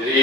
Jadi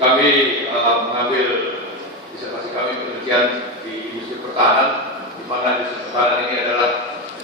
kami mengambil disertasi kami penelitian di industri pertahanan, di mana industri pertahanan ini adalah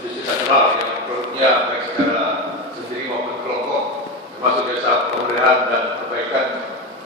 industri nasional yang produknya baik secara sendiri maupun kelompok, termasuk jasa pemeliharaan dan perbaikan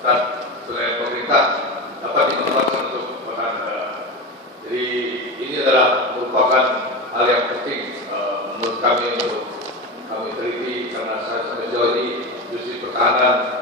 dan selain pemerintah dapat dimanfaatkan untuk pertahanan negara. Jadi ini adalah merupakan hal yang penting menurut kami untuk kami teliti, karena sampai sejauh ini industri pertahanan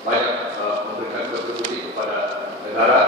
banyak memberikan kontribusi kepada negara,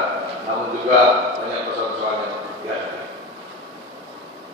namun juga banyak persoalan-persoalan yang dihadapi.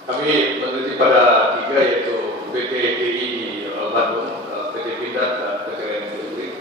Kami meneliti pada 3, yaitu PT DI di Bandung, PT Pindad, dan PT Listrik.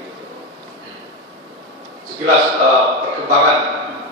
Sekilas perkembangan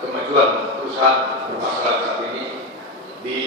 kemajuan perusahaan bermasalah saat ini di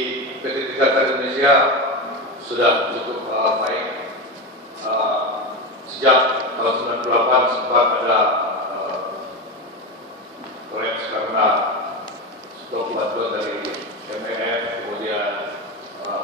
PT Pindad Indonesia sudah cukup baik. Sejak tahun 98 sempat ada kolaps karena stok bantuan dari MPF, kemudian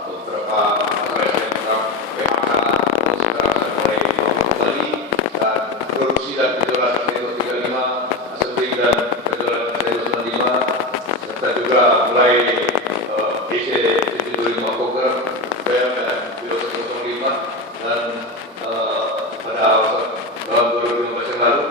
beberapa masalah yang tentang PHK, terus sekarang sudah mulai kembali, dan produksi dan penjualan Sedo 35, assembling dan penjualan Sedo 95, serta juga mulai EC 725 Koger, BEL dan Bio 105, dan pada tahun 2015 yang lalu,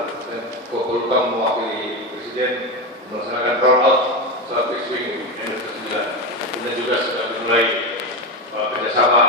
Kopolhukam mewakili Presiden melaksanakan rollout pesawat fixed-wing N-9, dan juga sudah dimulai kerjasama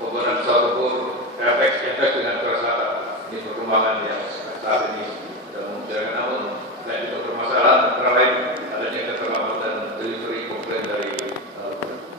pembuatan pesawat tempur FX dengan Korea Selatan. Ini perkembangan yang saat ini sudah memungkinkan, namun selain itu permasalahan antara lain adanya keterlambatan delivery komplain dari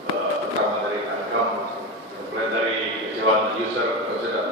terutama dari Ankam, komplain dari kecewaan user atau sudah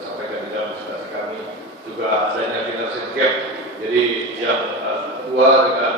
sampaikan di dalam presentasi kami, juga adanya financial gap. Jadi yang tua dengan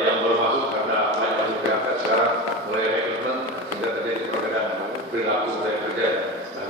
yang baru masuk, karena banyak masuk PHK sekarang mulai rekrutmen sehingga terjadi perbedaan perilaku budaya kerja dan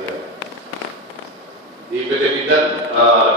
di PT Pindad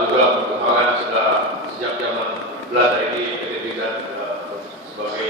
juga perkembangan sudah sejak zaman Belanda ini. PT Pindad sebagai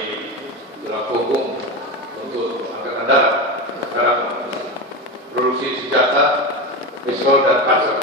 tulang punggung untuk angkatan darat, sekarang produksi senjata, pistol dan panser.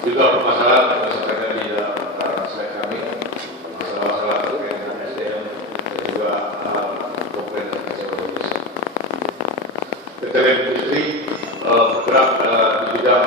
Juga permasalahan yang disampaikan di dalam slide kami, masalah-masalah terkait dengan SDM dan juga komplain dan kecewaan. PT Industri bergerak di bidang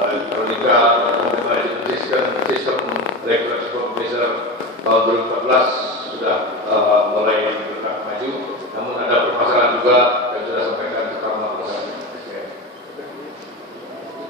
elektronika, sistem regular supervisor tahun 2014 sudah mulai bergerak maju, namun ada permasalahan juga yang sudah sampaikan terutama masalah SDM.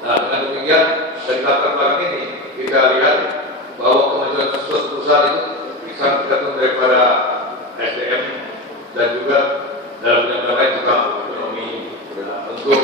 Nah, dengan demikian dari latar belakang ini kita lihat bahwa kemajuan suatu perusahaan itu sangat tergantung daripada SDM dan juga dalam bidang lain tentang ekonomi. Untuk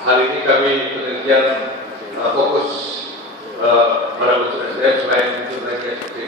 hal ini kami penelitian fokus pada unsur SDM selain unsur lainnya seperti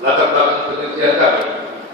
latar belakang penelitian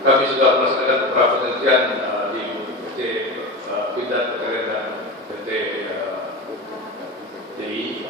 kami sudah melaksanakan beberapa penelitian di PT Pindad, dan PT DI.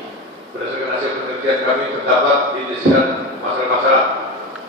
Berdasarkan hasil penelitian kami terdapat didesain masalah-masalah.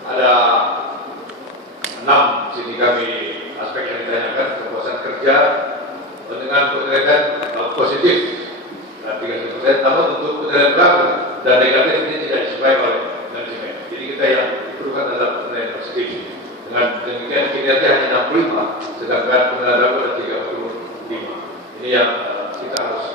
Ada 6 sini kami aspek yang ditanyakan: kepuasan kerja dengan penilaian positif 30%, namun untuk penilaian berlaku dan negatif ini tidak disukai oleh manajemen. Jadi kita yang diperlukan adalah penilaian positif. Dengan demikian kinerja hanya 65, sedangkan penilaian berlaku ada 35. Ini yang kita harus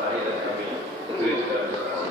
naik dan kami teliti dan observasi.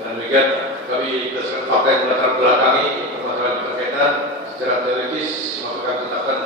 Dengan demikian kami berdasarkan fakta yang melatar belakangi permasalahan berkaitan secara teoritis, maka kami tetapkan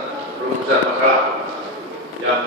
rumusan masalah yang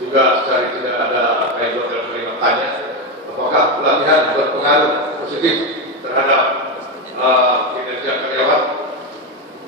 juga secara tidak ada kaitan dalam kalimat tanya, apakah pelatihan berpengaruh positif terhadap kinerja karyawan,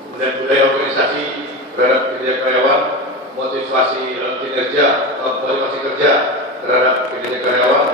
kemudian budaya organisasi terhadap kinerja karyawan, motivasi kinerja atau motivasi kerja terhadap kinerja karyawan,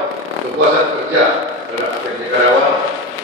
kepuasan kerja terhadap kinerja karyawan,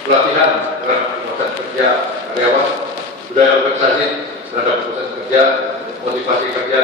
pelatihan terhadap kepuasan kerja karyawan, budaya organisasi terhadap kepuasan kerja, motivasi kerja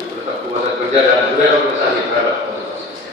terhadap kepuasan kerja, dan budaya organisasi terhadap motivasi kerja.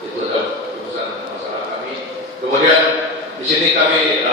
Itu adalah rumusan masalah kami. Kemudian di sini kami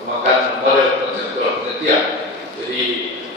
kembangkan model konseptual penelitian. Jadi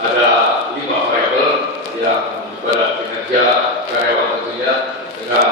ada 5 variabel yang pada kinerja karyawan tentunya dengan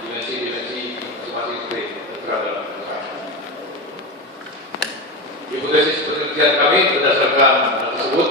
dimensi masing-masing tertera dalam putusan. Hipotesis penelitian kami berdasarkan hal tersebut